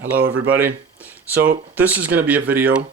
Hello everybody. So this is going to be a video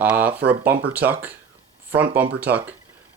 for a bumper tuck, front bumper tuck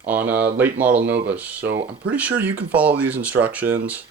on late model Novas. So I'm pretty sure you can follow these instructions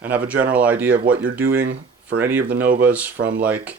and have a general idea of what you're doing for any of the Novas from like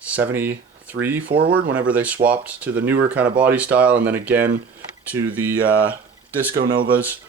73 forward, whenever they swapped to the newer kind of body style, and then again to the Disco Novas.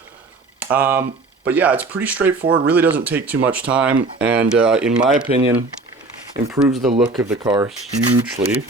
But yeah, it's pretty straightforward, really doesn't take too much time, and in my opinion improves the look of the car hugely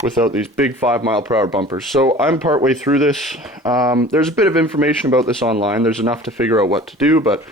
without these big 5-mile-per-hour bumpers. So I'm partway through this. There's a bit of information about this online. There's enough to figure out what to do, but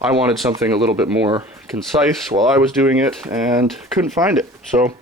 I wanted something a little bit more concise while I was doing it and couldn't find it. So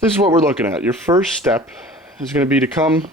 this is what we're looking at. Your first step is going to be to come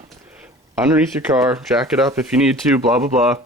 underneath your car, jack it up if you need to, blah blah blah.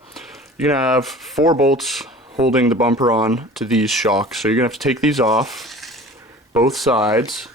You're going to have 4 bolts holding the bumper on to these shocks. So you're going to have to take these off, both sides,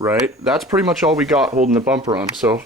right? That's pretty much all we got holding the bumper on. So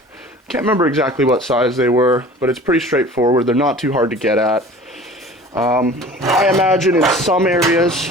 can't remember exactly what size they were, but it's pretty straightforward. They're not too hard to get at. I imagine in some areas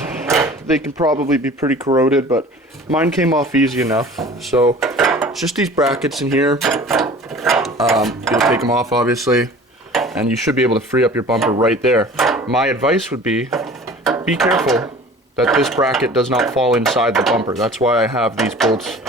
they can probably be pretty corroded, but mine came off easy enough. So it's just these brackets in here. Gonna take them off obviously, and you should be able to free up your bumper right there. My advice would be careful that this bracket does not fall inside the bumper. That's why I have these bolts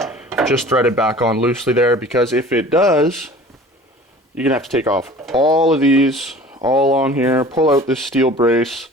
just threaded back on loosely there, because if it does, you're gonna have to take off all of these, all on here, pull out this steel brace,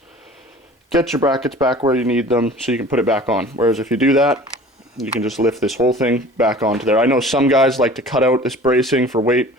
get your brackets back where you need them so you can put it back on. Whereas if you do that, you can just lift this whole thing back onto there. I know some guys like to cut out this bracing for weight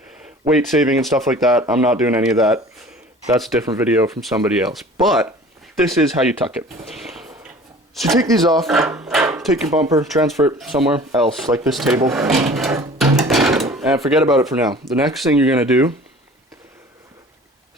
saving and stuff like that. I'm not doing any of that. That's a different video from somebody else. But this is how you tuck it. So you take these off, take your bumper, transfer it somewhere else, like this table, and forget about it for now. The next thing you're gonna do,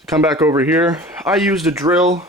come back over here. I used a drill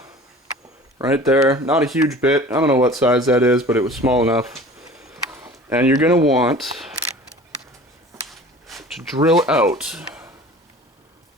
right there, not a huge bit. I don't know what size that is, but it was small enough. And you're gonna want to drill out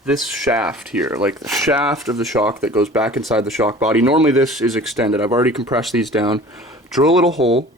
this shaft here, like the shaft of the shock that goes back inside the shock body. Normally this is extended. I've already compressed these down. Drill a little hole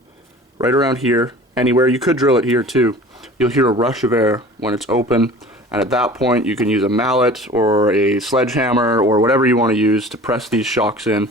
right around here, anywhere. You could drill it here too. You'll hear a rush of air when it's open, and at that point you can use a mallet or a sledgehammer or whatever you want to use to press these shocks in,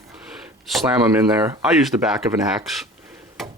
slam them in there. I used the back of an axe,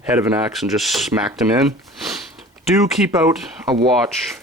head of an axe, and just smacked them in. Do keep out a watch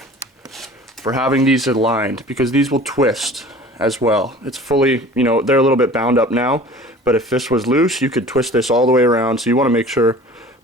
for having these aligned, because these will twist as well. It's fully, you know, they're a little bit bound up now, but if this was loose, you could twist this all the way around. So you want to make sure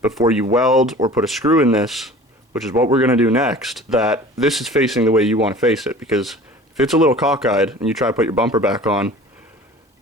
before you weld or put a screw in this, which is what we're going to do next, that this is facing the way you want to face it, because if it's a little cockeyed and you try to put your bumper back on,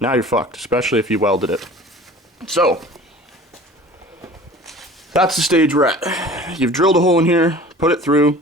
now you're fucked, especially if you welded it. So that's the stage we're at. You've drilled a hole in here, put it through,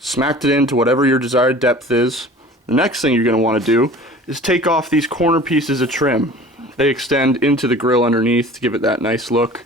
smacked it into whatever your desired depth is. The next thing you're going to want to do is take off these corner pieces of trim. They extend into the grill underneath to give it that nice look.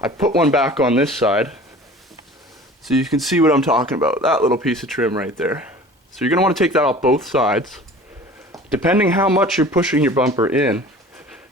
I put one back on this side so you can see what I'm talking about, that little piece of trim right there. So you're going to want to take that off both sides. Depending how much you're pushing your bumper in,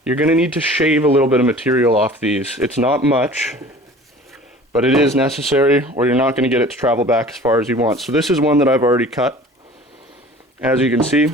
you're going to need to shave a little bit of material off these. It's not much, but it is necessary, or you're not going to get it to travel back as far as you want. So this is one that I've already cut. As you can see,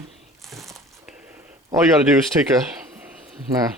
all you got to do is take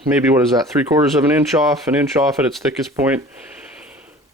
maybe what is that, 3/4 of an inch off at its thickest point.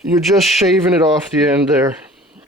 You're just shaving it off the end there,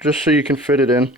just so you can fit it in,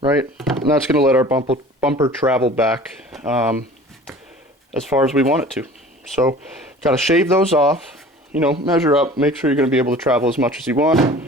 right? And that's going to let our bumper travel back as far as we want it to. So, got to shave those off. You know, measure up, make sure you're going to be able to travel as much as you want.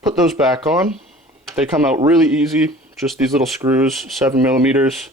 Put those back on. They come out really easy, just these little screws, 7mm.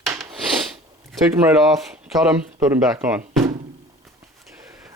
Take them right off, cut them, put them back on.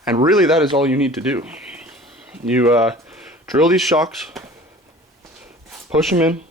And really that is all you need to do. You drill these shocks, push them in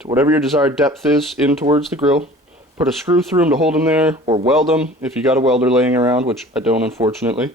to whatever your desired depth is in towards the grill. Put a screw through them to hold them there, or weld them if you got a welder laying around, which I don't, unfortunately.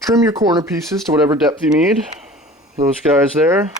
Trim your corner pieces to whatever depth you need, those guys there,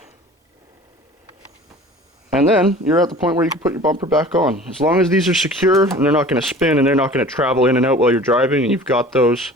and then you're at the point where you can put your bumper back on. As long as these are secure and they're not going to spin and they're not going to travel in and out while you're driving, and you've got those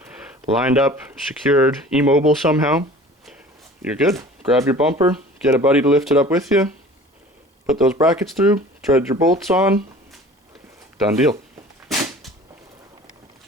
lined up, secured, immobile somehow, you're good. Grab your bumper, get a buddy to lift it up with you, put those brackets through, thread your bolts on, done deal.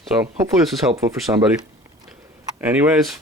So hopefully this is helpful for somebody. Anyways,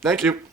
thank you.